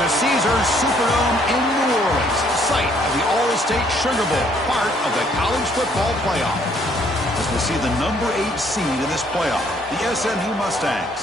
the Caesars Superdome in New Orleans, site of the All-State Sugar Bowl, part of the college football playoff. As we see the number 8 seed in this playoff, the SMU Mustangs,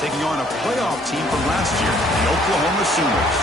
taking on a playoff team from last year, the Oklahoma Sooners.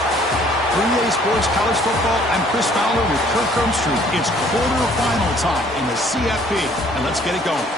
For EA Sports College Football, I'm Chris Fowler with Kirk Herbstreit. It's quarterfinal time in the CFP, and let's get it going.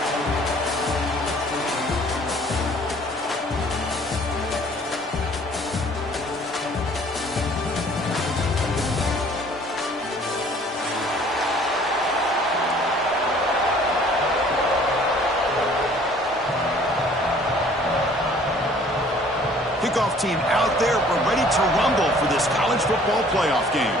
Kickoff team out there. We're ready to rumble for this college football playoff game.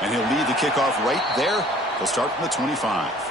And he'll lead the kickoff right there. He'll start from the 25.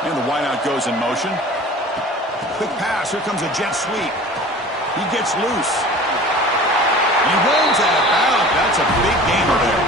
And the wideout goes in motion. Quick pass. Here comes a jet sweep. He gets loose. He runs out of bounds. That's a big gainer there.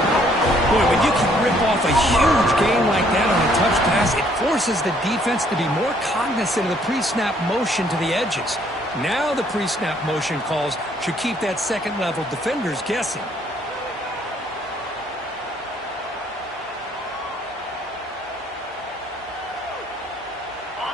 Boy, when you can rip off a huge gain like that on a touch pass, it forces the defense to be more cognizant of the pre-snap motion to the edges. Now the pre-snap motion calls should keep that second-level defenders guessing.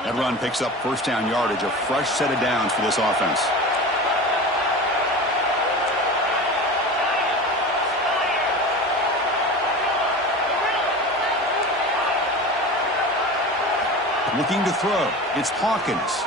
That run picks up first down yardage, a fresh set of downs for this offense. Looking to throw. It's Hawkins.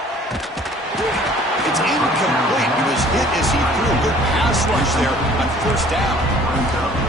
It's incomplete. He was hit as he threw a good pass rush there on first down.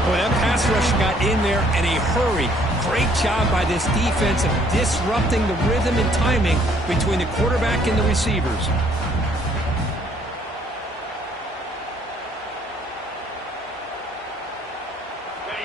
Boy, that pass rush got in there in a hurry. Great job by this defense of disrupting the rhythm and timing between the quarterback and the receivers.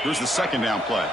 Here's the second down play.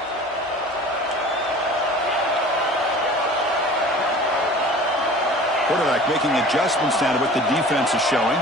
Quarterback making adjustments down to what the defense is showing.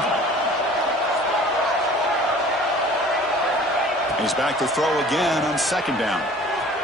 He's back to throw again on second down.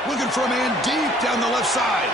Looking for a man deep down the left side.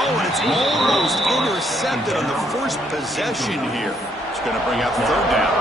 Oh, and it's almost intercepted on the first possession here. It's going to bring up third down.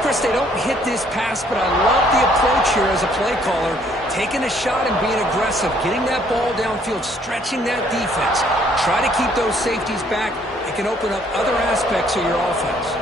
Chris, they don't hit this pass, but I love the approach here as a play caller. Taking a shot and being aggressive, getting that ball downfield, stretching that defense. Try to keep those safeties back. It can open up other aspects of your offense.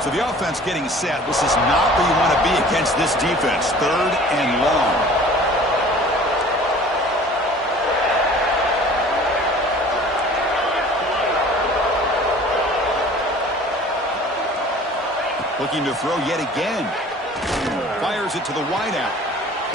So the offense getting set. This is not where you want to be against this defense. Third and long. Looking to throw yet again. Fires it to the wideout.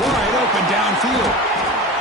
Wide open downfield.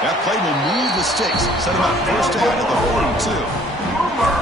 That play will move the sticks. Set him up first down at the 42.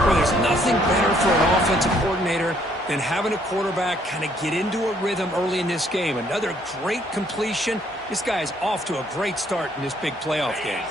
Well, there's nothing better for an offensive coordinator than having a quarterback kind of get into a rhythm early in this game. Another great completion. This guy is off to a great start in this big playoff game.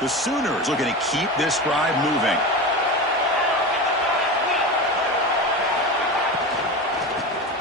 The Sooners looking to keep this drive moving.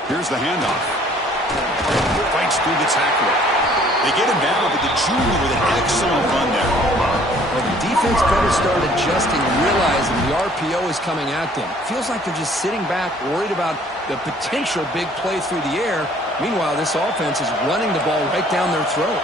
Here's the handoff. Fights through the tackler. They get him down, but the junior with an excellent run there. Well, the defense better start adjusting and realizing the RPO is coming at them. Feels like they're just sitting back, worried about the potential big play through the air. Meanwhile, this offense is running the ball right down their throat.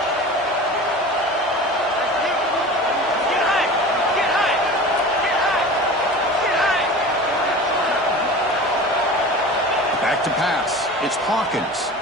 Back to pass. It's Hawkins.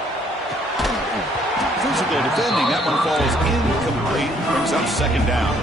Physical defending. That one falls incomplete. Brings up second down.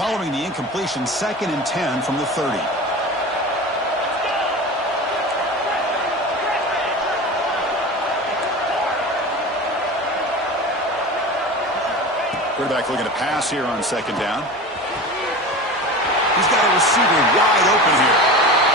Following the incompletion, 2nd and 10 from the 30. Quarterback looking to pass here on second down. He's got a receiver wide open here.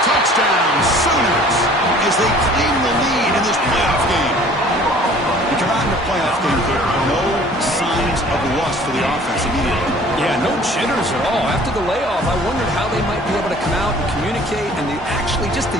Touchdown, Sooners, as they claim the lead in this playoff game. You come out in the playoff game here, no signs of rust for the offense immediately. Yeah, no jitters at all. After the layoff, I wondered how they might be able to come out and communicate, and actually just the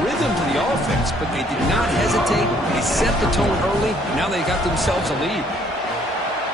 rhythm to the offense, but they did not hesitate. They set the tone early. Now they got themselves a lead.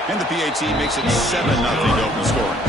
And the PAT makes it 7-0 open scoring.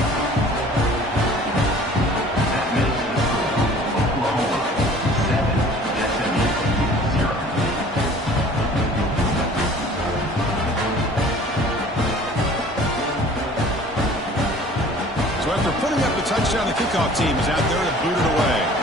So after putting up the touchdown, the kickoff team is out there to boot it away.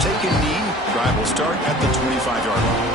Take a knee. Drive will start at the 25-yard line.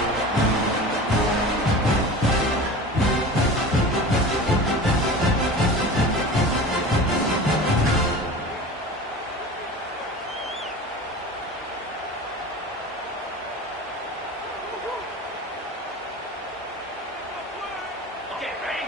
Okay, ready?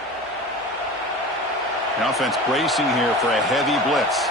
The offense bracing here for a heavy blitz.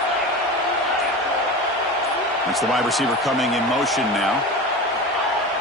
That's the wide receiver coming in motion now.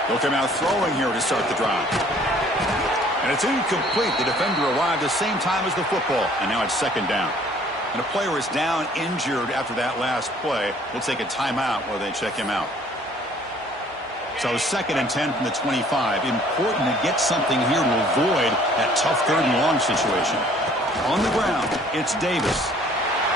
He'll come out throwing here to start the drive. And it's incomplete. The defender arrived the same time as the football. And now it's second down. And a player is down injured after that last play. We'll take a timeout while they check him out. So 2nd and 10 from the 25. Important to get something here to avoid that tough 3rd and long situation. On the ground, it's Davis.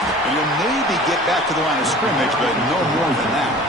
And you'll maybe get back to the line of scrimmage, but no more than that.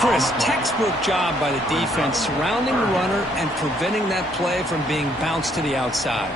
Chris, textbook job by the defense surrounding the runner and preventing that play from being bounced to the outside.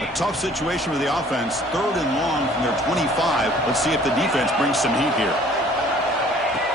A tough situation with the offense. 3rd and long from their 25. Let's see if the defense brings some heat here.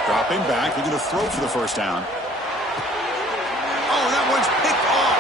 Dropping back, looking to throw for the first down. Oh, that one's picked off.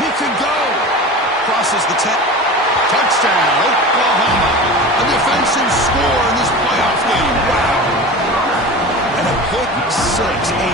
He could go. Crosses the 10. Touchdown, Oklahoma. A defensive score in this playoff game. Wow. And a pick 6. A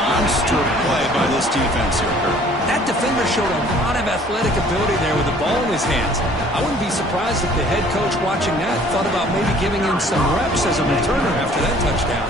monster play by this defense here, Kurt. That defender showed a lot of athletic ability there with the ball in his hands. I wouldn't be surprised if the head coach watching that thought about maybe giving him some reps as a returner after that touchdown.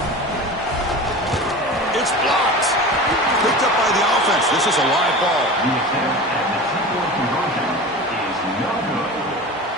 It's blocked. Picked up by the offense. This is a live ball. The attempt at the two-point conversion is no good.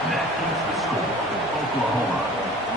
That keeps the score. Oklahoma.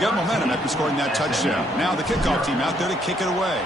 Got momentum after scoring that touchdown. Now the kickoff team out there to kick it away.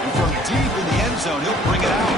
And from deep in the end zone, he'll bring it out.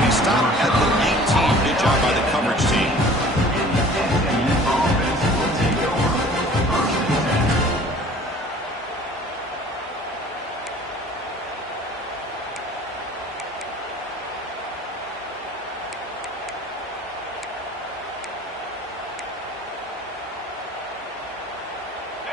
He stopped at the 19. Good job by the coverage team.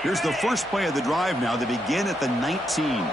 Here's the first play of the drive now. They begin at the 19.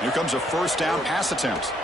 Here comes a first down pass attempt.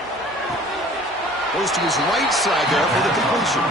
Goes to his right side there for the completion.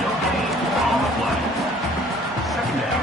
No gain on the play. Second down.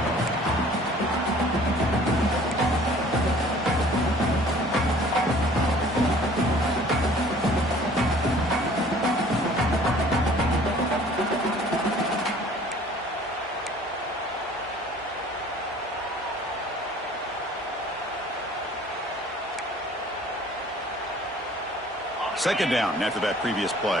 Second down after that previous play.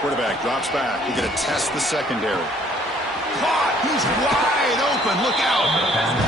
Quarterback drops back. He's going to test the secondary. Caught! He's wide open. Look out!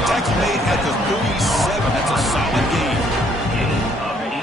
Tackle made at the 37. That's a solid gain.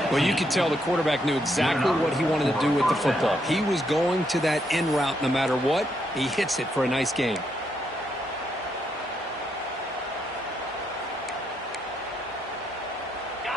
Well, you could tell the quarterback knew exactly what he wanted to do with the football. He was going to that in route no matter what. He hits it for a nice gain.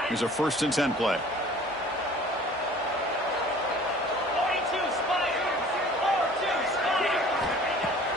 Here's a 1st and 10 play.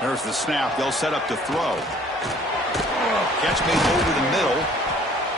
There's the snap. They'll set up to throw. Catch made over the middle.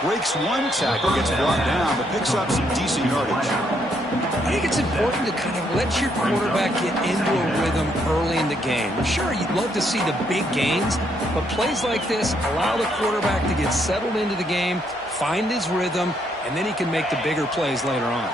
Breaks one tackle, gets brought down, but picks up some decent yardage. I think it's important to kind of let your quarterback get into a rhythm early in the game. I'm sure you'd love to see the big gains, but plays like this allow the quarterback to get settled into the game, find his rhythm, and then he can make the bigger plays later on.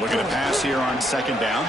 Look at a pass here on 2nd down.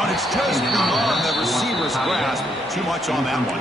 And it's just beyond the receiver's grasp. Too much on that one.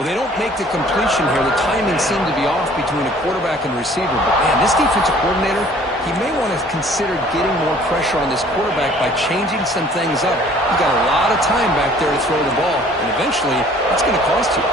Well, they don't make the completion here. The timing seemed to be off between a quarterback and receiver. But, man, this defensive coordinator, he may want to consider getting more pressure on this quarterback by changing some things up. You got a lot of time back there to throw the ball, and eventually that's going to cost you.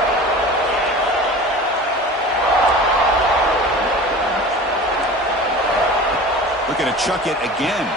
Looking to chuck it again.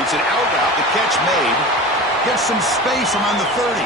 It's an out route. The catch made. Gets some space around the 30.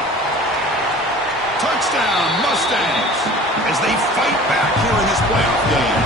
Touchdown, Mustangs, as they fight back here in this playoff game.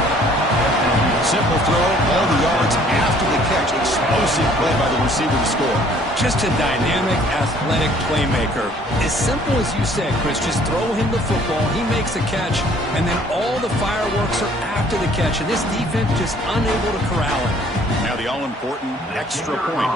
Simple throw, all the yards after the catch. Explosive play by the receiver to score. Just a dynamic, athletic playmaker. As simple as you said, Chris, just throw him the football, he makes a catch, and then all the fireworks are after the catch, and this defense just unable to corral him. Now the all-important extra point.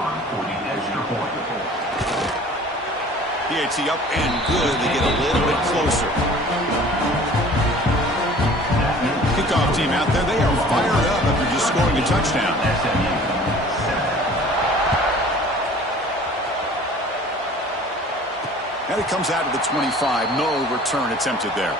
PAT up and good to get a little bit closer. Kickoff team out there, they are fired up after just scoring a touchdown. And it comes out of the 25. No return attempted there.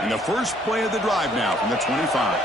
And the first play of the drive now from the 25.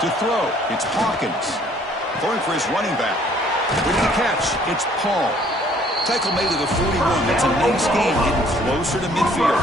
To throw, it's Hawkins. Throwing for his running back. With the catch, it's Paul. Tackle made to the 41. That's a nice game, getting closer to midfield.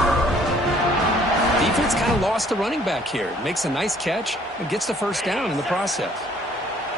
Defense kind of lost the running back here. Makes a nice catch and gets the 1st down in the process.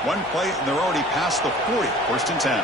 One play, and they're already past the 40. 1st and 10.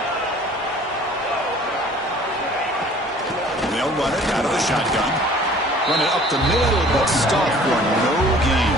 They'll run it out of the shotgun. Run it up the middle, but stop for no gain.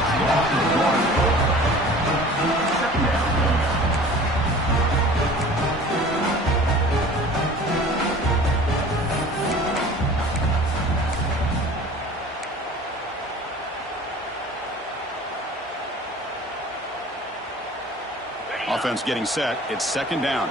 Offense getting set. It's 2nd down.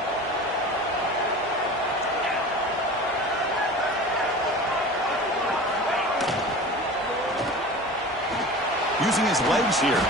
Using his legs here.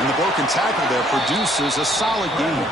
And the broken tackle there produces a solid game.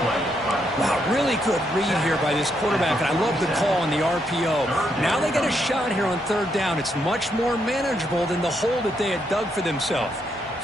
Wow, really good read here by this quarterback, and I love the call on the RPO. Now they get a shot here on 3rd down. It's much more manageable than the hole that they had dug for themselves.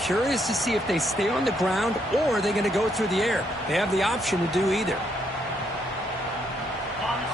Curious to see if they stay on the ground or are they going to go through the air. They have the option to do either.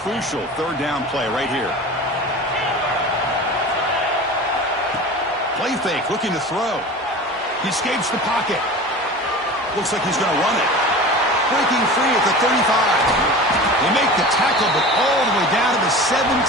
Crucial 3rd down play right here. Play fake, looking to throw. He escapes the pocket. Looks like he's going to run it. Breaking free at the 35. They make the tackle, but all the way down to the 17.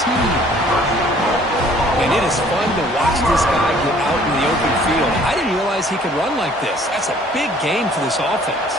And it is fun to watch this guy get out in the open field. I didn't realize he could run like this. That's a big game for this offense.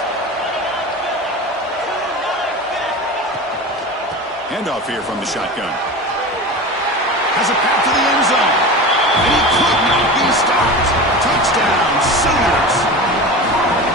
Handoff here from the shotgun. Has a path to the end zone. And he could not be stopped. Touchdown, Sooners.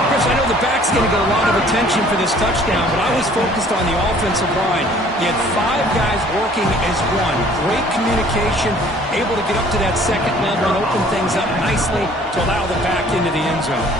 Chris, I know the back's going to get a lot of attention for this touchdown, but I was focused on the offensive line. He had 5 guys working as one. Great communication, able to get up to that 2nd level and open things up nicely to allow the back into the end zone.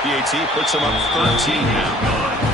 PAT puts him up 13 now.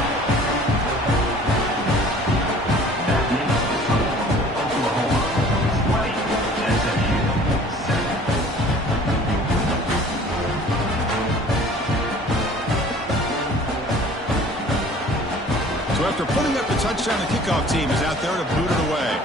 After putting up the touchdown, the kickoff team is out there to boot it away.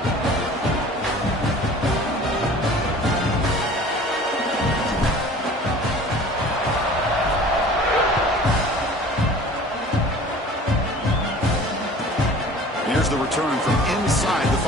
return from inside the 5.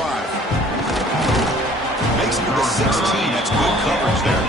Makes it to the 16. That's good coverage there.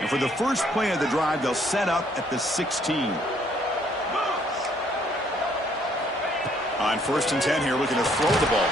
And for the first play of the drive, they'll set up at the 16. On 1st and 10 here, looking to throw the ball.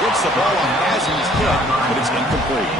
Gets the ball on as he's hit, but it's incomplete.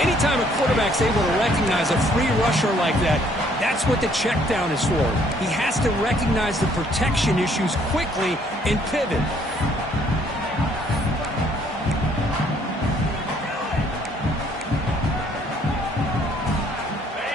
Anytime a quarterback's able to recognize a free rusher like that, that's what the check down is for. He has to recognize the protection issues quickly and pivot.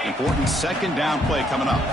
Important 2nd down play coming up.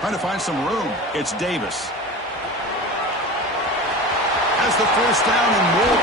Trying to find some room. It's Davis. Has the 1st down and more.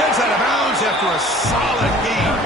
Heads out of bounds after a solid game.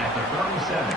At the 37.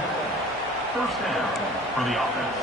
1st down for the offense.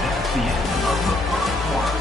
That's the end of the 1st quarter.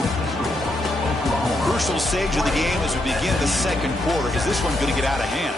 With the score, Oklahoma. Crucial stage of the game as we begin the 2nd quarter. Is this one going to get out of hand?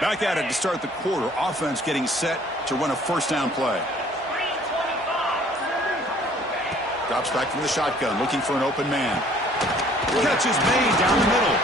Back at it to start the quarter. Offense getting set to run a 1st down play. Drops back from the shotgun, looking for an open man. Catch is made down the middle.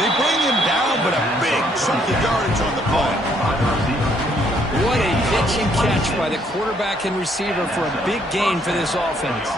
They bring him down, but a big chunk of yardage on the play. What a pitch and catch by the quarterback and receiver for a big gain for this offense.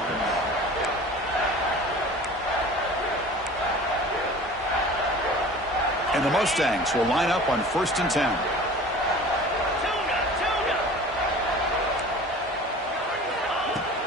And the Mustangs will line up on 1st and 10.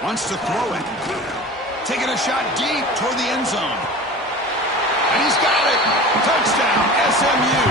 Wants to throw it. Taking a shot deep toward the end zone. And he's got it. Touchdown, SMU.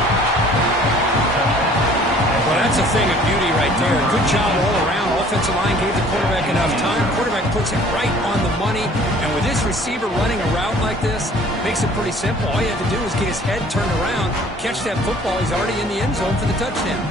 Well, that's a thing of beauty right there. Good job all around. Offensive line gave the quarterback enough time. Quarterback puts it right on the money. And with this receiver running a route like this, makes it pretty simple. All you have to do is get his head turned around, catch that football. He's already in the end zone for the touchdown.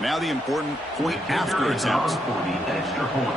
Now the important point after attempt. For the extra point.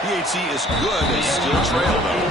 PAT is good. They still trail, though.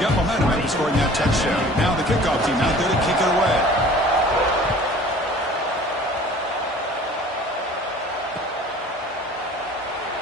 Got momentum after scoring that touchdown. Now the kickoff team out there to kick it away.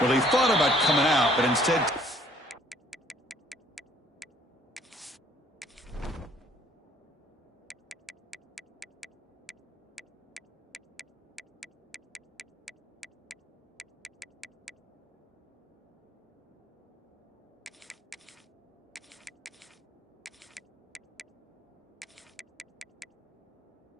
Well, he thought about coming out, but instead...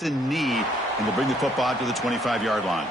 in need, and will bring the football to the 25-yard line.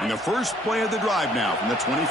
And the first play of the drive now from the 25.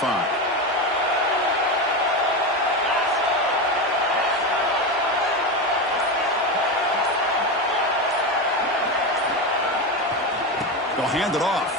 They'll hand it off.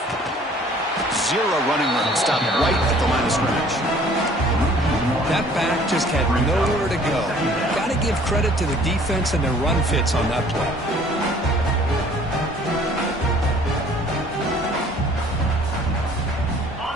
Zero running room. Stopped right at the line of scrimmage. That back just had nowhere to go. Got to give credit to the defense and their run fits on that play.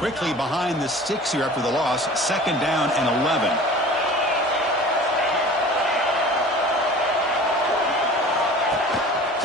Quickly behind the sticks here after the loss. 2nd down and 11.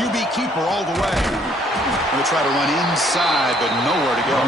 QB keeper all the way. Going to try to run inside, but nowhere to go.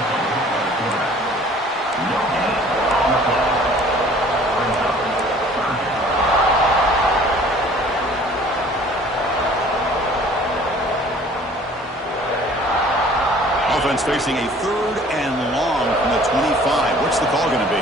Offense facing a 3rd and long from the 25. What's the call going to be?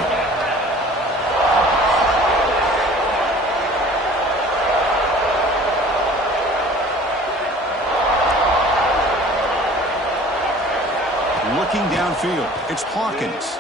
Looking downfield, it's Hawkins.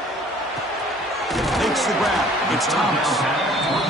Makes the grab. It's Thomas.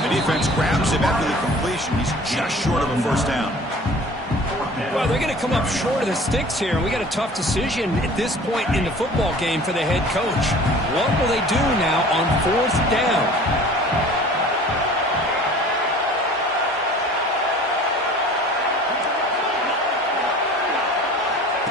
The defense grabs him after the completion. He's just short of a first down. Well, they're going to come up short of the sticks here, and we got a tough decision at this point in the football game for the head coach. What will they do now on 4th down?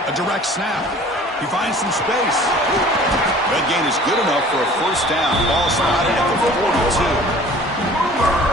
A direct snap. He finds some space. That gain is good enough for a first down. Ball spotted at the 42.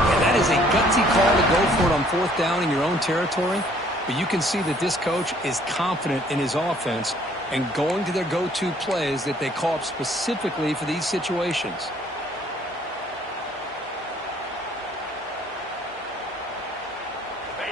Yeah, that is a gutsy call to go for it on 4th down in your own territory. But you can see that this coach is confident in his offense and going to their go-to plays that they call up specifically for these situations.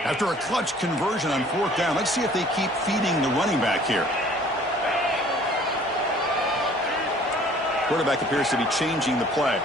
After a clutch conversion on 4th down, let's see if they keep feeding the running back here. Quarterback appears to be changing the play.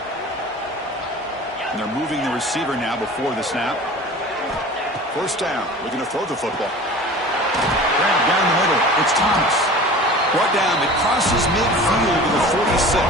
And they're moving the receiver now before the snap. First down, looking to throw the football. Grab down the middle, it's Thomas. Brought down, it crosses midfield to the 46.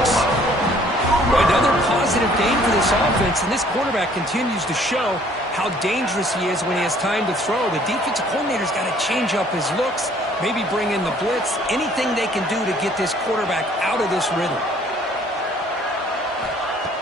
Another positive gain for this offense, and this quarterback continues to show how dangerous he is when he has time to throw. The defensive coordinator's got to change up his looks, maybe bring in the blitz, anything they can do to get this quarterback out of this rhythm.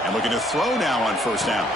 And looking to throw now on first down.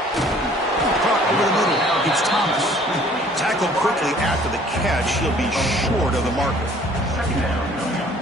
Caught over the middle, it's Thomas. Tackled quickly after the catch. He'll be short of the marker.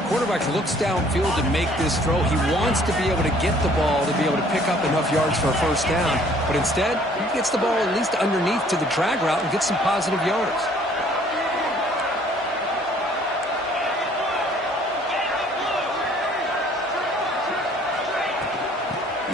Quarterback looks downfield to make this throw. He wants to be able to get the ball to be able to pick up enough yards for a first down. But instead, he gets the ball at least underneath to the drag route and gets some positive yards.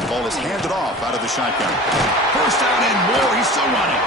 The ball is handed off out of the shotgun. First down and more. He's still running.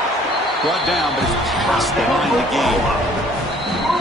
Brought down, but it's past the line of the game.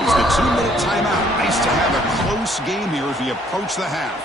It's the 2-minute timeout. Nice to have a close game here as we approach the half.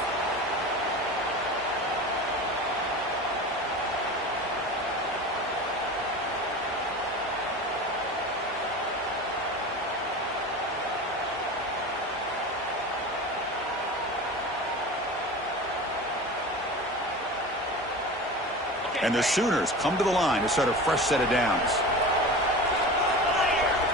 And the Sooners come to the line to start a fresh set of downs.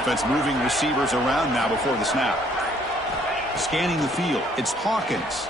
Defense moving receivers around now before the snap. Scanning the field, it's Hawkins.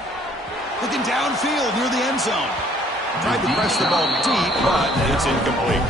Looking downfield near the end zone. Tried to press the ball deep, but it's incomplete.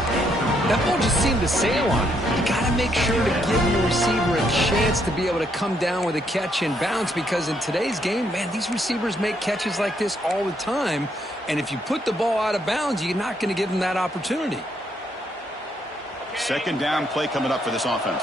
That ball just seemed to sail on it. You got to make sure to give your receiver a chance to be able to come down with a catch and bounce, because in today's game, man, these receivers make catches like this all the time. And if you put the ball out of bounds, you're not going to give them that opportunity. Second down play coming up for this offense.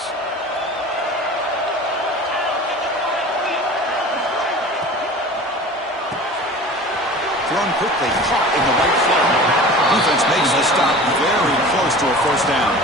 Thrown quickly, caught in the right foot. Defense makes the stop very close to a first down.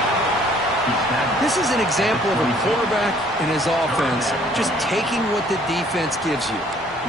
This is an example of a quarterback and his offense just taking what the defense gives you.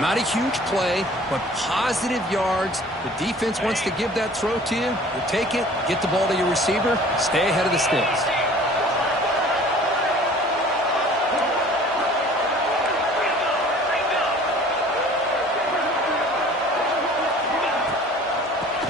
Not a huge play, but positive yards. The defense wants to give that throw to you. You take it, get the ball to your receiver, stay ahead of the sticks.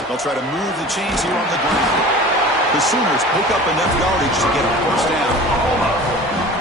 They'll try to move the chains here on the ground. The Sooners pick up enough yardage to get a first down.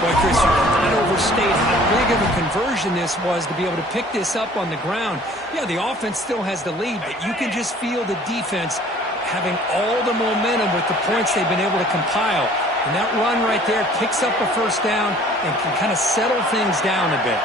Boy, Chris, you cannot overstate how big of a conversion this was to be able to pick this up on the ground. Yeah, the offense still has the lead, but you can just feel the defense having all the momentum with the points they've been able to compile. And that run right there picks up a first down and can kind of settle things down a bit.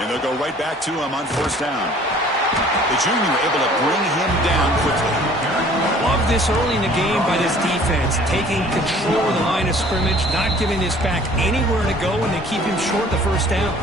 And they'll go right back to him on first down. The junior able to bring him down quickly. Love this early in the game by this defense, taking control of the line of scrimmage, not giving this back anywhere to go, and they keep him short the first down.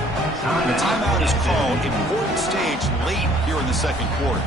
The timeout is called. Important stage late here in the second quarter.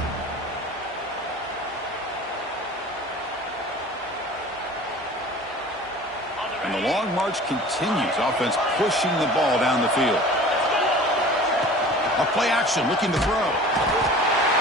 And the long march continues. Offense pushing the ball down the field. A play action, looking to throw.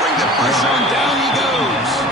Bring the pressure, and down he goes.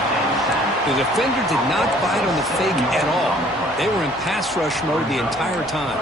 The defender did not bite on the fake at all. They were in pass rush mode the entire time.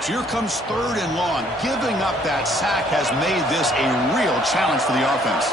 So here comes 3rd and long. Giving up that sack has made this a real challenge for the offense.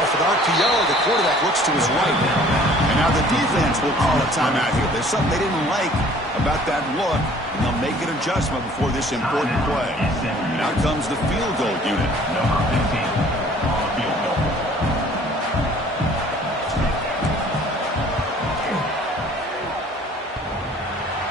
Off an RPO, the quarterback looks to his right. And now the defense will call a timeout here. There's something they didn't like about that look, and they'll make an adjustment before this important play. And out comes the field goal unit. Number 15 on the field goal.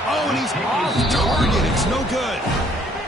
Oh, and he's off target. It's no good.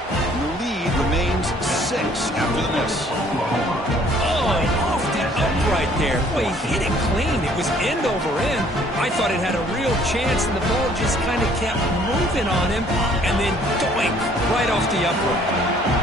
And the lead remains 6 after the miss. Off the upright there. Boy, he hit it clean. It was end over end. I thought it had a real chance, and the ball just kind of kept moving on him, and then doink, right off the upright.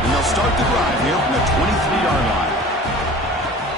And they'll start the drive here from the 23-yard line.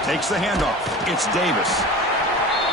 Takes the handoff. It's Davis.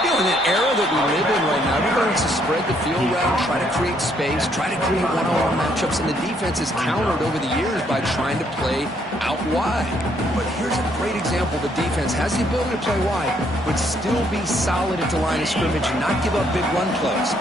You know, in the era that we live in right now, everybody wants to spread the field around, try to create space, try to create one-on-one matchups, and the defense has countered over the years by trying to play out wide. But here's a great example. The defense has the ability to play wide, but still be solid at the line of scrimmage and not give up big run plays.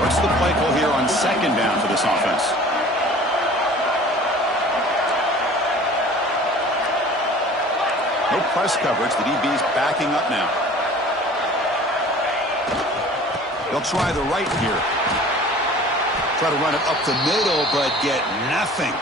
What's the play call here on 2nd down for this offense? No press coverage. The DB's backing up now. They'll try the right here. Try to run it up the middle, but get nothing.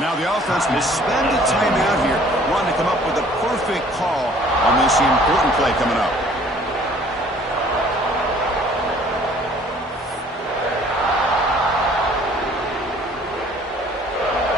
Now the offense will spend a timeout here, wanting to come up with a perfect call on this important play coming up.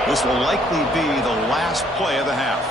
This will likely be the last play of the half.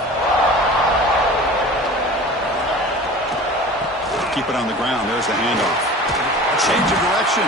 Keep it on the ground. There's the handoff. Change of direction.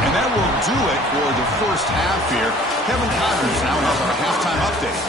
And that will do it for the first half here. Kevin Connors now has our halftime update.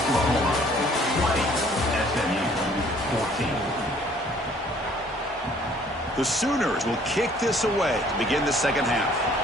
Oklahoma 20, SMU 14. The Sooners will kick this away to begin the second half.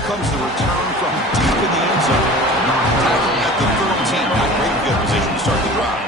Comes the return from deep in the end zone. Tackling at the 13. Not great field position to start the drive.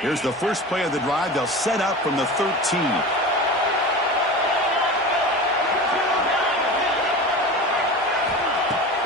Here's the first play of the drive. They'll set up from the 13.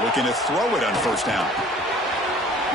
Looking to throw it on first down.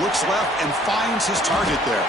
Looks left and finds his target there.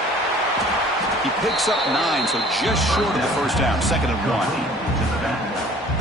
He picks up 9, so just short of the first down. 2nd and 1.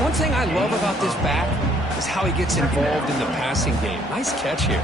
One thing I love about this back is how he gets involved in the passing game. Nice catch here.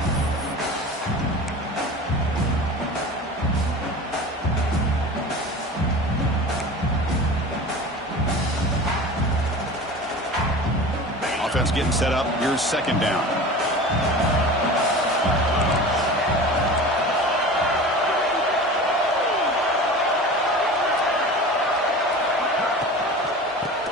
Offense getting set up. Here's 2nd down.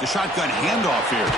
The shotgun handoff here.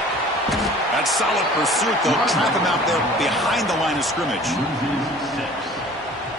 That's solid pursuit, though. Trap him out there behind the line of scrimmage.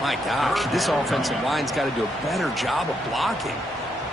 My gosh, this offensive line's got to do a better job of blocking.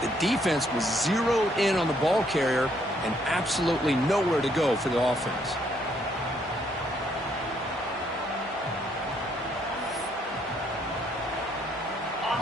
The defense was zeroed in on the ball carrier and absolutely nowhere to go for the offense.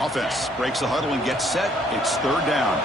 Offense breaks the huddle and gets set. It's third down.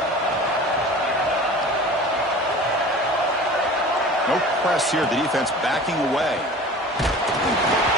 No press here. The defense backing away.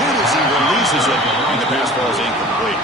Hit as he releases it, and the pass ball is incomplete.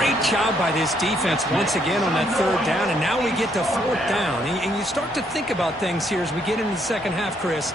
Great job by this defense once again on that third down, and now we get to fourth down. And you start to think about things here as we get into the second half, Chris.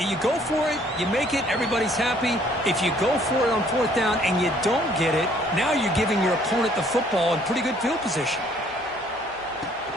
You go for it, you make it, everybody's happy. If you go for it on fourth down and you don't get it, now you're giving your opponent the football in pretty good field position.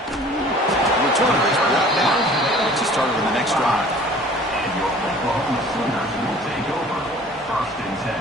Return is brought down to start on the next drive. And your Oklahoma Sooners will take over. First and 10.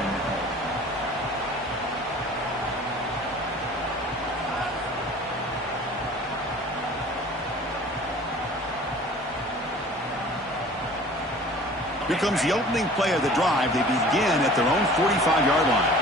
Here comes the opening play of the drive. They begin at their own 45-yard line.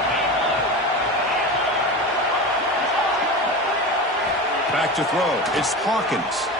Back to throw. It's Hawkins.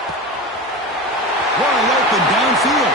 Wide open downfield.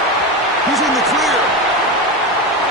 He's in the clear.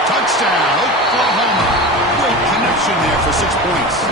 Touchdown, Oklahoma. Great connection there for 6 points.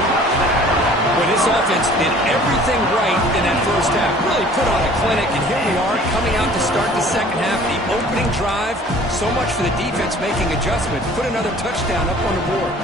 Well, this offense did everything right in that first half. Really put on a clinic, and here we are coming out to start the second half. The opening drive, so much for the defense making adjustments. Put another touchdown up on the board.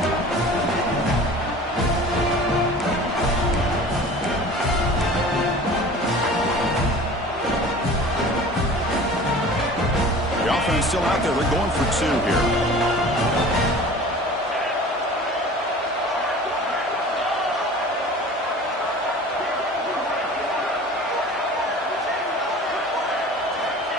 The offense still out there. They're going for 2 here.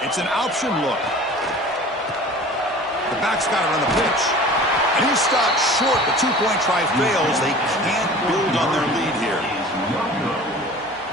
It's an option look. The back's got it on the pitch. And he's stopped short. The 2-point try fails. They can't build on their lead here. Is no good.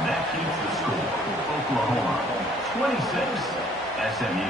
That keeps the score. Oklahoma 26, SMU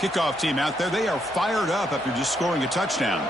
14. Kickoff team out there. They are fired up after just scoring a touchdown.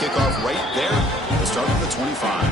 Kickoff right there to start on the 25.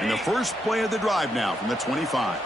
And the first play of the drive now from the 25.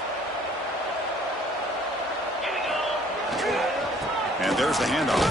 And there's the handoff.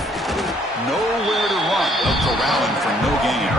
Nowhere to run. No corralling for no gain.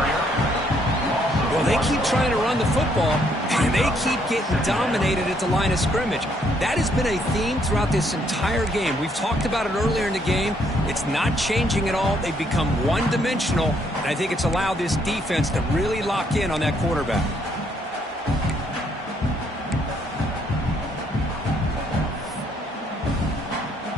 Well, they keep trying to run the football, and they keep getting dominated at the line of scrimmage. That has been a theme throughout this entire game. We've talked about it earlier in the game. It's not changing at all. They've become one-dimensional, and I think it's allowed this defense to really lock in on that quarterback.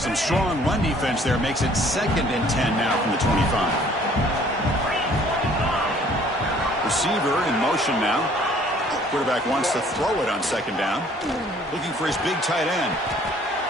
Some strong run defense there makes it 2nd and 10 now from the 25. Receiver in motion now. Quarterback wants to throw it on 2nd down. Looking for his big tight end.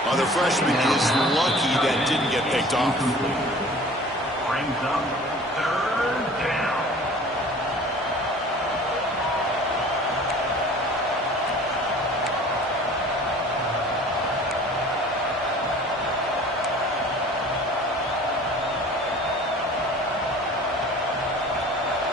Oh, the freshman is lucky that didn't get picked off. Brings up third down.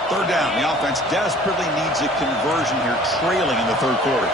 Third down. The offense desperately needs a conversion here, trailing in the third quarter.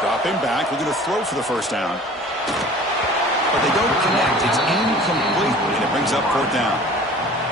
Dropping back, looking to throw for the first down. But they don't connect. It's incomplete, and it brings up fourth down.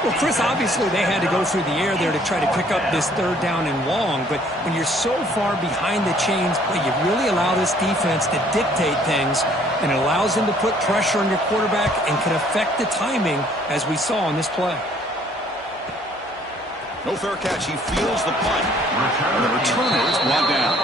Well, Chris, obviously they had to go through the air there to try to pick up this third down and long, but when you're so far behind the chains, you really allow this defense to dictate things, and it allows them to put pressure on your quarterback and can affect the timing, as we saw on this play. No fair catch. He feels the punt. And the returner is brought down.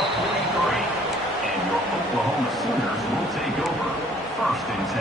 And your Oklahoma Sooners will take over. First and 10.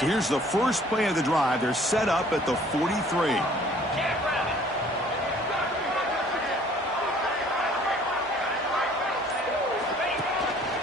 So here's the first play of the drive. They're set up at the 43.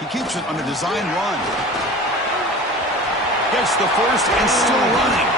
He keeps it on a design run. Gets the first and still running.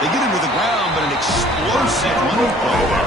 They get him to the ground, but an explosive running play there.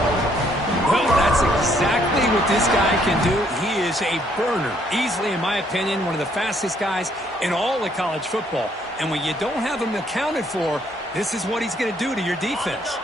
Well, that's exactly what this guy can do. He is a burner. Easily, in my opinion, one of the fastest guys in all of college football. And when you don't have him accounted for, this is what he's going to do to your defense.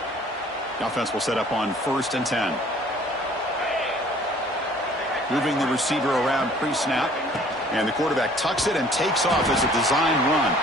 The offense will set up on 1st and 10. Moving the receiver around pre-snap. And the quarterback tucks it and takes off as a design run.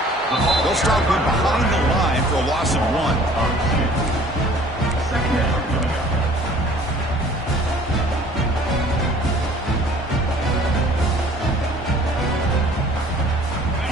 They'll start him behind the line for a loss of 1.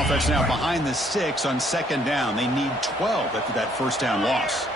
Offense now behind the 6 on 2nd down. They need 12 after that 1st down loss.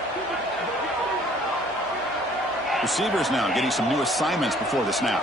Receivers now getting some new assignments before the snap.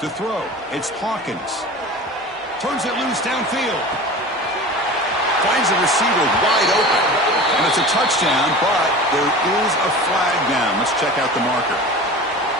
To throw, it's Hawkins. Turns it loose downfield. Finds the receiver wide open. And it's a touchdown, but there is a flag down. Let's check out the marker.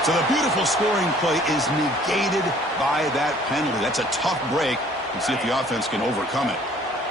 So the beautiful scoring play is negated by that penalty. That's a tough break. Let's see if the offense can overcome it.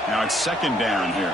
Now it's 2nd down here.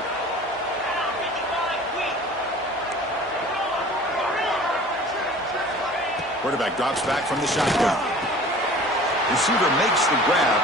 Quarterback drops back from the shotgun. Receiver makes the grab.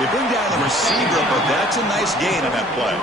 They bring down the receiver, but that's a nice gain on that play.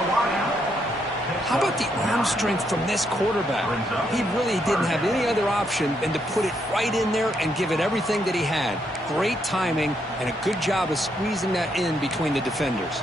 How about the arm strength from this quarterback? He really didn't have any other option than to put it right in there and give it everything that he had. Great timing and a good job of squeezing that in between the defenders.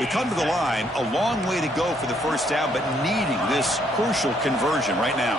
They come to the line, a long way to go for the 1st down, but needing this crucial conversion right now.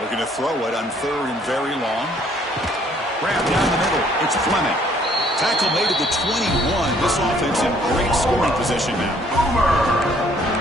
Looking to throw it on 3rd and very long. Grab down the middle. It's Fleming. Tackle made at the 21. This offense in great scoring position now.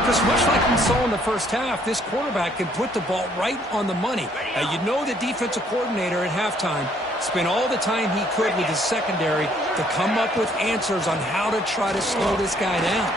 Because much like we saw in the 1st half, this quarterback can put the ball right on the money. Now, you know the defensive coordinator at halftime spent all the time he could with his secondary to come up with answers on how to try to slow this guy down.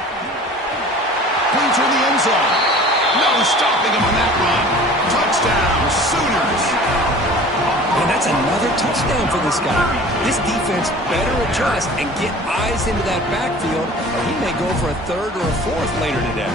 Points in the end zone. No stopping him on that run. Touchdown, Sooners. And that's another touchdown for this guy. This defense better adjust and get eyes into that backfield, or he may go for a 3rd or a 4th later today.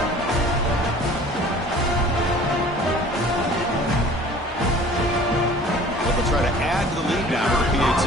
They'll try to add to the lead now for the PAT.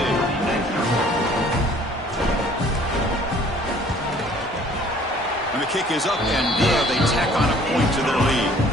And the kick is up, and there they tack on a point to their lead.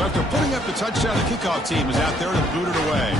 After putting up the touchdown, the kickoff team is out there to boot it away.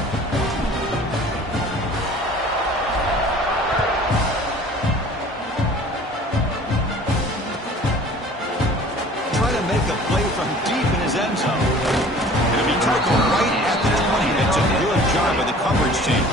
Trying to make a play from deep in his end zone. And if he tackled right at the 20, that's a good job by the coverage team.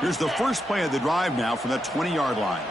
Here's the first play of the drive now from that 20-yard line.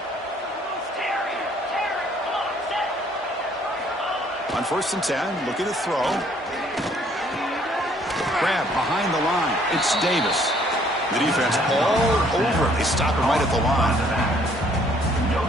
On 1st and 10, looking to throw. Grab behind the line. It's Davis. The defense all over. They stop him right at the line.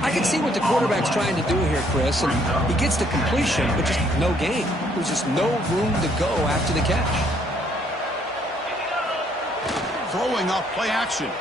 I can see what the quarterback's trying to do here, Chris, and he gets the completion, but just no gain. There's just no room to go after the catch. Throwing off play action.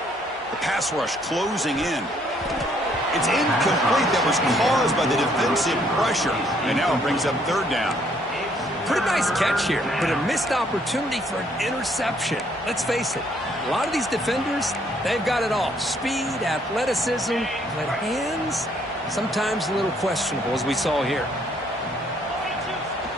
The pass rush closing in. It's incomplete. That was caused by the defensive pressure. And now it brings up 3rd down. Pretty nice catch here, but a missed opportunity for an interception. Let's face it, a lot of these defenders, they've got it all. Speed, athleticism, but hands, sometimes a little questionable, as we saw here.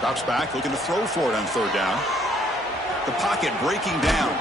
Drops back, looking to throw for it on 3rd down. The pocket breaking down.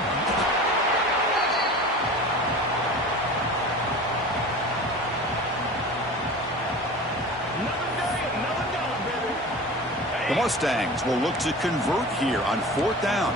The Mustangs will look to convert here on 4th down.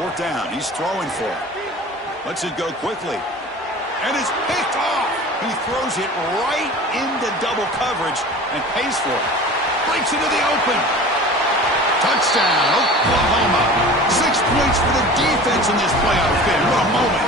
4th down, he's throwing for it. Lets it go quickly. And it's picked off. He throws it right into double coverage and pays for it. Breaks into the open. Touchdown, Oklahoma. 6 points for the defense in this playoff game. What a moment.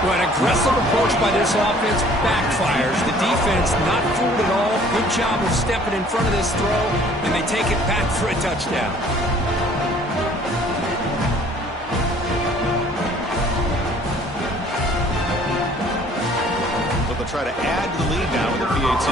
Well, an aggressive approach by this offense backfires. The defense not fooled at all. Good job of stepping in front of this throw, and they take it back for a touchdown. But they'll try to add to the lead now with the PAT.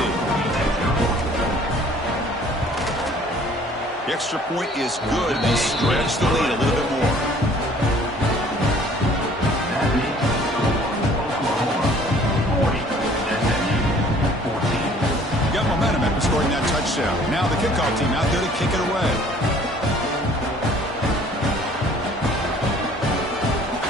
The extra point is good. They stretch the lead a little bit more. Got momentum after scoring that touchdown. Now the kickoff team out there to kick it away.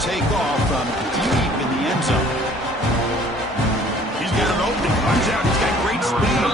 Take off from deep in the end zone. He's got an opening. Runs out. He's got great speed.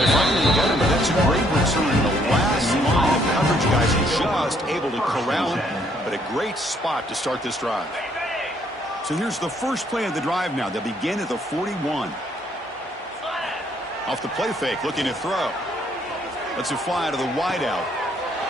They finally get him, but that's a great return. The last line of coverage guys are just able to corral him, but a great spot to start this drive. So here's the first play of the drive now. They'll begin at the 41. Off the play fake, looking to throw. Lets it fly to the wideout.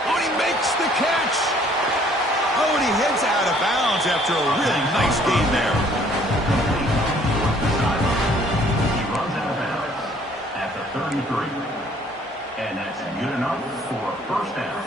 Oh, and he makes the catch. Oh, and he heads out of bounds after a really nice gain there. He runs out of bounds at the 33. And that's good enough for a first down.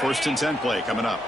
First and 10 play coming up.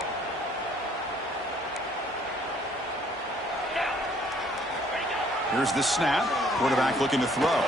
Here's the snap. Quarterback looking to throw.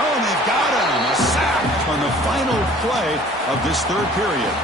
Oh, and they've got him. A sack on the final play of this third period.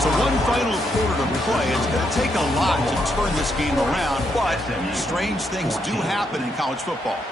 So one final quarter to play. It's going to take a lot to turn this game around, but strange things do happen in college football.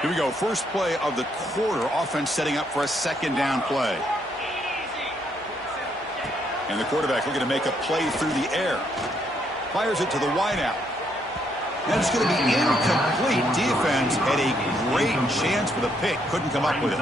Here we go. First play of the quarter. Offense setting up for a second down play. And the quarterback looking to make a play through the air. Fires it to the wideout. And it's going to be incomplete. Defense had a great chance for the pick. Couldn't come up with it.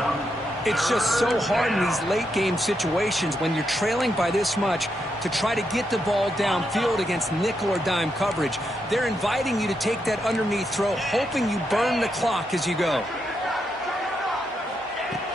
It's just so hard in these late-game situations when you're trailing by this much to try to get the ball downfield against nickel or dime coverage. They're inviting you to take that underneath throw, hoping you burn the clock as you go.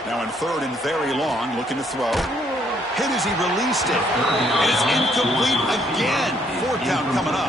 Now in third and very long, looking to throw. Hit as he released it. And it's incomplete again. Fourth down coming up.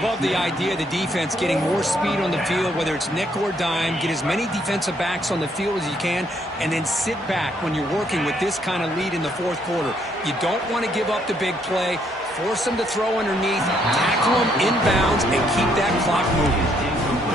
Love the idea of the defense getting more speed on the field, whether it's nickel or dime. Get as many defensive backs on the field as you can, and then sit back when you're working with this kind of lead in the fourth quarter. You don't want to give up the big play. Force them to throw underneath, tackle them inbounds, and keep that clock moving.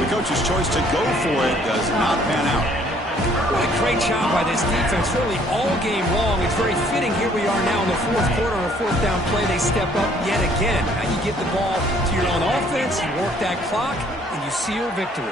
The coach's choice to go for it does not pan out. What a great job by this defense, really all game long. It's very fitting. Here we are now in the fourth quarter on a fourth down play. They step up yet again. Now you get the ball to your own offense, you work that clock, and you seal victory.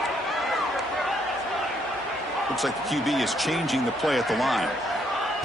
Looks like the QB is changing the play at the line.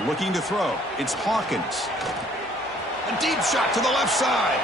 Looking to throw. It's Hawkins. A deep shot to the left side.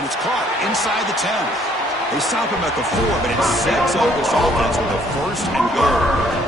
And it's caught inside the 10. They stop him at the 4, but it sets up this offense with a first and goal.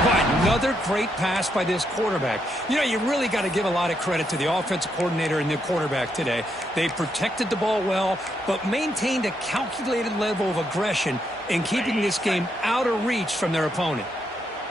But another great pass by this quarterback. You know, you really got to give a lot of credit to the offensive coordinator and the quarterback today. They protected the ball well, but maintained a calculated level of aggression in keeping this game out of reach from their opponent.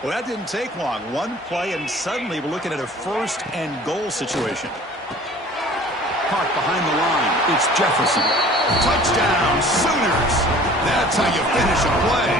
Well, that didn't take long. One play, and suddenly we're looking at a first and goal situation. Caught behind the line. It's Jefferson. Touchdown, Sooners. That's how you finish a play.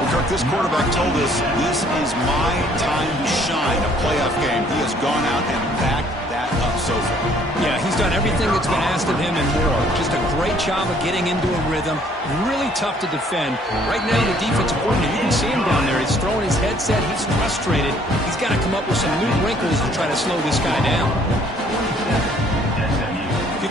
Well, Kirk, this quarterback told us this is my time to shine, a playoff game. He has gone out and backed that up so far. Yeah, he's done everything that's been asked of him and more. Just a great job of getting into a rhythm. Really tough to defend. Right now, the defensive coordinator, you can see him down there. He's throwing his headset. He's frustrated. He's got to come up with some new wrinkles to try to slow this guy down.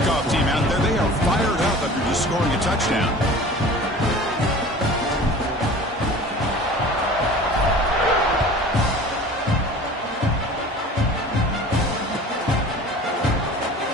kickoff team out there. They are fired up after just scoring a touchdown.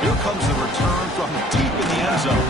Here comes the return from deep in the end zone.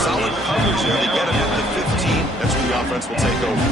Solid coverage there. They get him at the 15. That's where the offense will take over.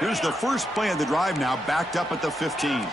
Here's the first play of the drive now, backed up at the 15.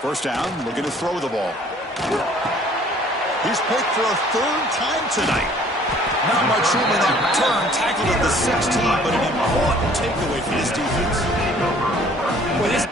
First down, looking to throw the ball. He's picked for a third time tonight. Not much room in that return, tackled at the 16, but an important takeaway for this defense. Well, this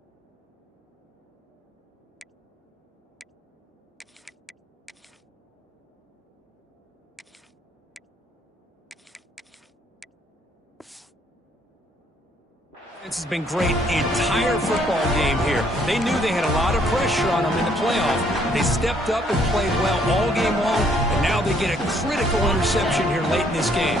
This has been great the entire football game here. They knew they had a lot of pressure on them in the playoff. They stepped up and played well all game long, and now they get a critical interception here late in this game.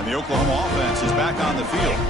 And the Oklahoma offense is back on the field.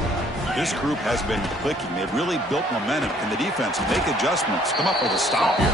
This group has been clicking. They've really built momentum. Can the defense make adjustments? Come up with a stop here.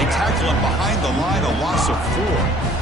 They tackle him behind the line, a loss of 4.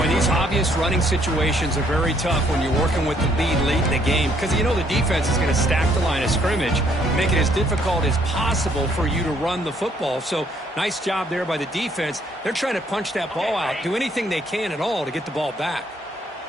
When these obvious running situations are very tough when you're working with the lead late in the game, because you know the defense is going to stack the line of scrimmage, make it as difficult as possible for you to run the football. So nice job there by the defense. They're trying to punch that ball out, do anything they can at all to get the ball back.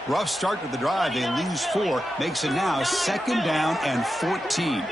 Rough start to the drive. They lose 4. Makes it now 2nd down and 14.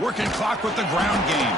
Working clock with the ground game.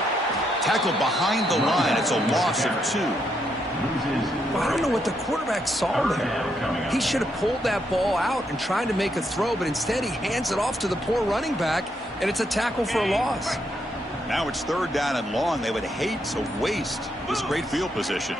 Tackled behind the line. It's a loss of 2. Well, I don't know what the quarterback saw there. He should have pulled that ball out and tried to make a throw, but instead he hands it off to the poor running back, and it's a tackle for a loss. Now it's 3rd down and long. They would hate to waste this great field position.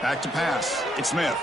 Back to pass. It's Smith.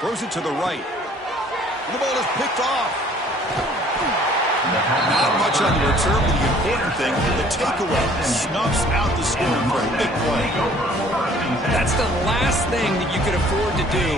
Throws it to the right. And the ball is picked off. Not much on the return, but the important thing, the takeaway snuffs out the score for a big play. That's the last thing that you could afford to do.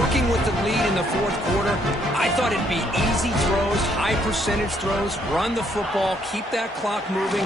Working with the lead in the 4th quarter, I thought it'd be easy throws, high percentage throws, run the football, keep that clock moving.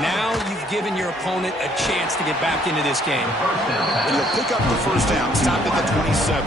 Now you've given your opponent a chance to get back into this game. And he'll pick up the first down, stopped at the 27.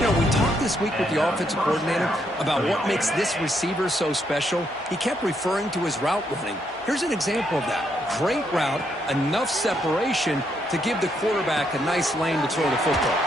You know, we talked this week with the offensive coordinator about what makes this receiver so special. He kept referring to his route running. Here's an example of that. Great route, enough separation to give the quarterback a nice lane to throw the football.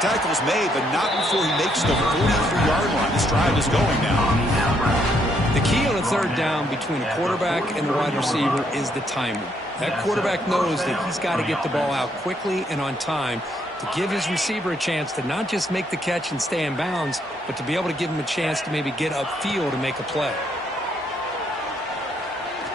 Tackle's made, but not before he makes the 43-yard line. This drive is going now. The key on a 3rd down between a quarterback and the wide receiver is the timing. That quarterback knows that he's got to get the ball out quickly and on time to give his receiver a chance to not just make the catch and stay in bounds, but to be able to give him a chance to maybe get upfield and make a play.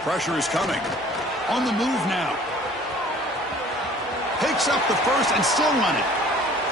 Pressure is coming. On the move now. Picks up the first and still running.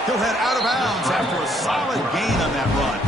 He'll head out of bounds after a solid gain on that run.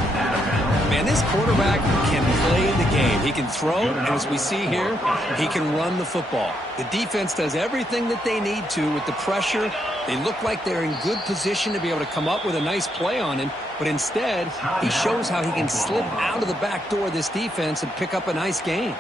Man, this quarterback can play the game. He can throw, and as we see here, he can run the football. The defense does everything that they need to with the pressure. They look like they're in good position to be able to come up with a nice play on him, but instead, he shows how he can slip out of the back door of this defense and pick up a nice gain.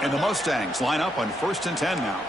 And the Mustangs line up on 1st and 10 now.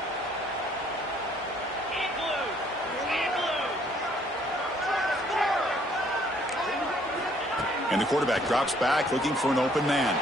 And the quarterback drops back, looking for an open man.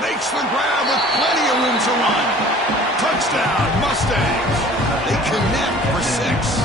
Makes the grab with plenty of room to run. Touchdown, Mustangs. They connect for 6.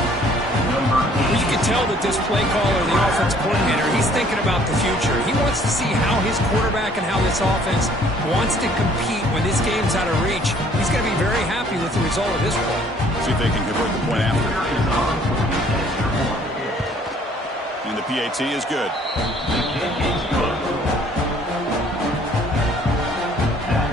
Well, you can tell that this play caller, the offense coordinator, he's thinking about the future. He wants to see how his quarterback and how this offense wants to compete when this game's out of reach. He's going to be very happy with the result of this play. See if they can convert the point after. And the PAT is good.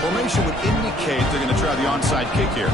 Formation would indicate they're going to try the onside kick here.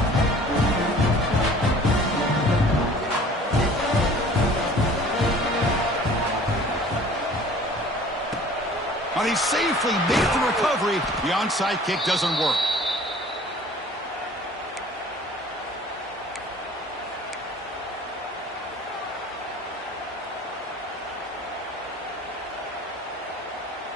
And he safely made the recovery. The onside kick doesn't work.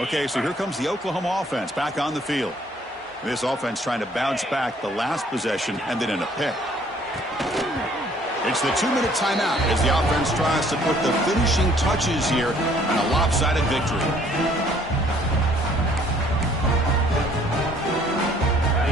Okay, so here comes the Oklahoma offense back on the field. This offense trying to bounce back the last possession and then in a pick. It's the 2-minute timeout as the offense tries to put the finishing touches here on a lopsided victory.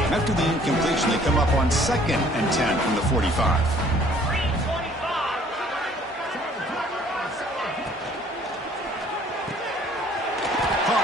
After the incompletion, they come up on 2nd and 10 from the 45.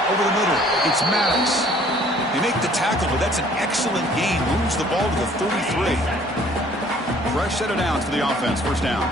Over the middle, it's Maddox. They make the tackle, but that's an excellent gain. Moves the ball to the 33. Fresh set of downs for the offense. First down.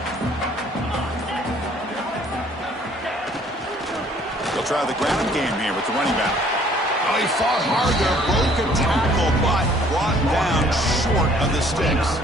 They'll try the ground game here with the running back. Oh, he fought hard there. Broke a tackle, but brought down short of the sticks.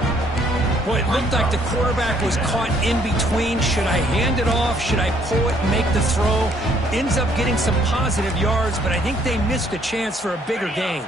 Boy, it looked like the quarterback was caught in between. Should I hand it off? Should I pull it and make the throw? Ends up getting some positive yards, but I think they missed a chance for a bigger gain.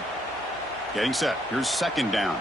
Getting set. Here's 2nd down.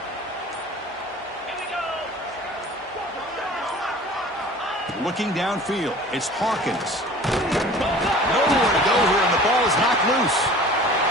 Looking downfield. It's Hawkins. Nowhere to go here, and the ball is knocked loose.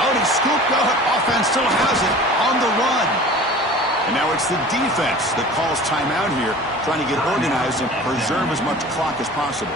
Oh, he scooped up. Offense still has it on the run. And now it's the defense that calls timeout here, trying to get organized and preserve as much clock as possible.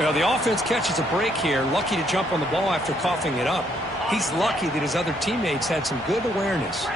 Well, the offense catches a break here, lucky to jump on the ball after coughing it up. He's lucky that his other teammates had some good awareness.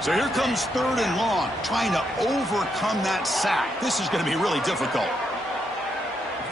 So here comes 3rd and long, trying to overcome that sack. This is going to be really difficult.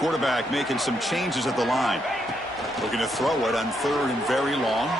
Quarterback making some changes at the line. Looking to throw it on 3rd and very long.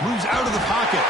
Moves out of the pocket.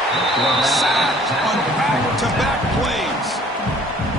Sacked on back-to-back plays.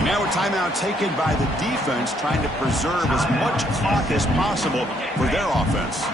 Now a timeout taken by the defense, trying to preserve as much clock as possible for their offense.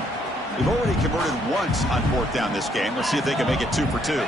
They've already converted once on 4th down this game. Let's see if they can make it 2 for 2.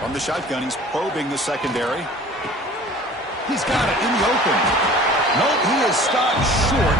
From the shotgun, he's probing the secondary. He's got it in the open. Nope, he is stopped short.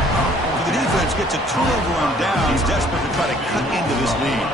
So the defense gets a turnover on downs, desperate to try to cut into this lead.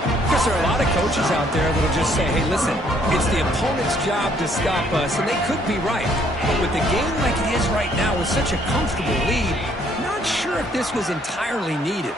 Because there are a lot of coaches out there that'll just say, hey, listen, it's the opponent's job to stop us, and they could be right. But with the game like it is right now with such a comfortable lead, not sure if this was entirely needed.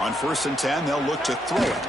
On 1st and 10, they'll look to throw it.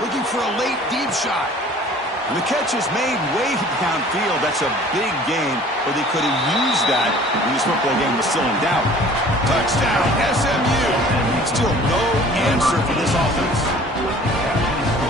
Looking for a late deep shot. And the catch is made way downfield. That's a big gain, but they could have used that when this football game was still in doubt. Touchdown, SMU. Still no answer for this offense.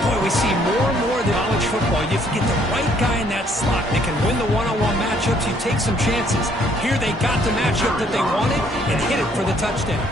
Boy, we see more and more of the college football. You get the right guy in that slot. They can win the one-on-one matchups. You take some chances. Here they got the matchup that they wanted and hit it for the touchdown.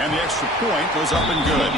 And the extra point goes up and good.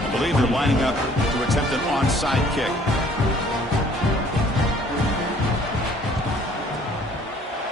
I believe they're lining up to attempt an onside kick.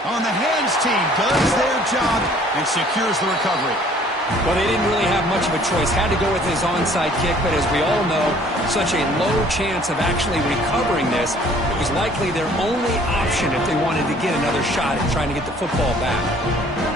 On the hands team does their job and secures the recovery. Well, they didn't really have much of a choice. Had to go with his onside kick, but as we all know, such a low chance of actually recovering this. It was likely their only option if they wanted to get another shot at trying to get the football back.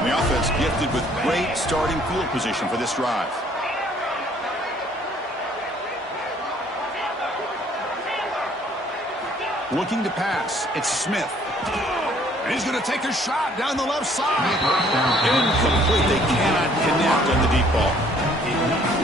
And the offense gifted with great starting field position for this drive. Looking to pass. It's Smith. And he's going to take a shot down the left side. Incomplete. They cannot connect on the deep ball.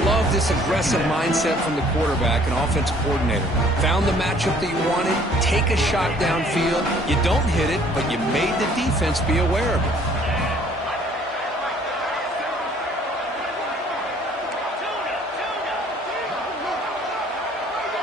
Love this aggressive mindset from the quarterback and offensive coordinator. Found the matchup that you wanted. Take a shot downfield. You don't hit it, but you made the defense be aware of it.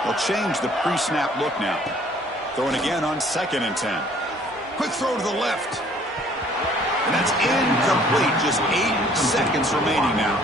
They'll change the pre-snap look now. Throwing again on 2nd and 10. Quick throw to the left. And that's incomplete. Just 8 seconds remaining now.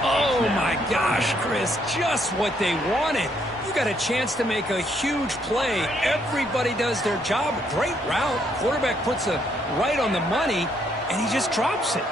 Oh, my gosh, Chris. Just what they wanted. You got a chance to make a huge play. Everybody does their job. Great route. Quarterback puts it right on the money, and he just drops it.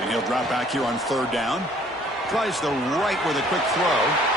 And he'll drop back here on 3rd down. Tries the right with a quick throw.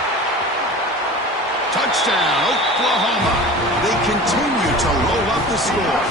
Touchdown, Oklahoma. They continue to roll up the score.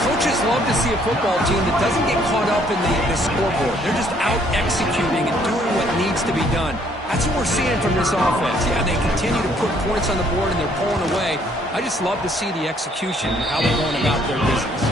Coaches love to see a football team that doesn't get caught up in the scoreboard. They're just out executing and doing what needs to be done. That's what we're seeing from this offense. Yeah, they continue to put points on the board and they're pulling away. I just love to see the execution and how they're going about their business.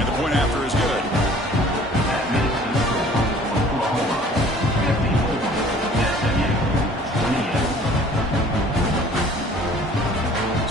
And the point after is good.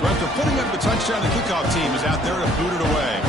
So after putting up the touchdown, the kickoff team is out there to boot it away.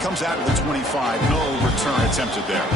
Comes out of the 25. No return attempted there.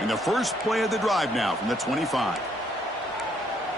And the first play of the drive now from the 25.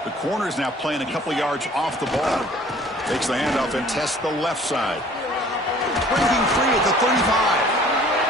The corner is now playing a couple yards off the ball. Takes the handoff and tests the left side. Breaking free at the 35.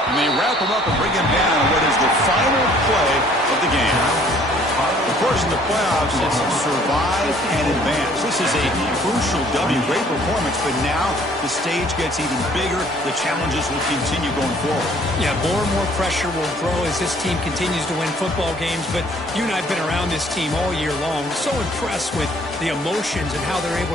And they wrap him up and bring him down on what is the final play of the game. Of course, in the playoffs, it's survive and advance. This is a crucial W. Great performance, but now the stage gets even bigger. The challenges will continue going forward. Yeah, more and more pressure will grow as this team continues to win football games. But you and I have been around this team all year long. So impressed with the emotions and how they're able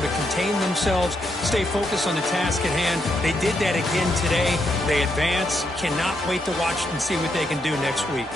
to contain themselves, stay focused on the task at hand. They did that again today. They advance. Cannot wait to watch and see what they can do next week.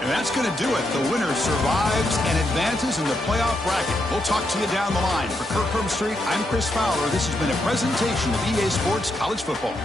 And that's going to do it. The winner survives and advances in the playoff bracket. We'll talk to you down the line. For Kirk Herbstreit, I'm Chris Fowler. This has been a presentation of EA Sports College Football.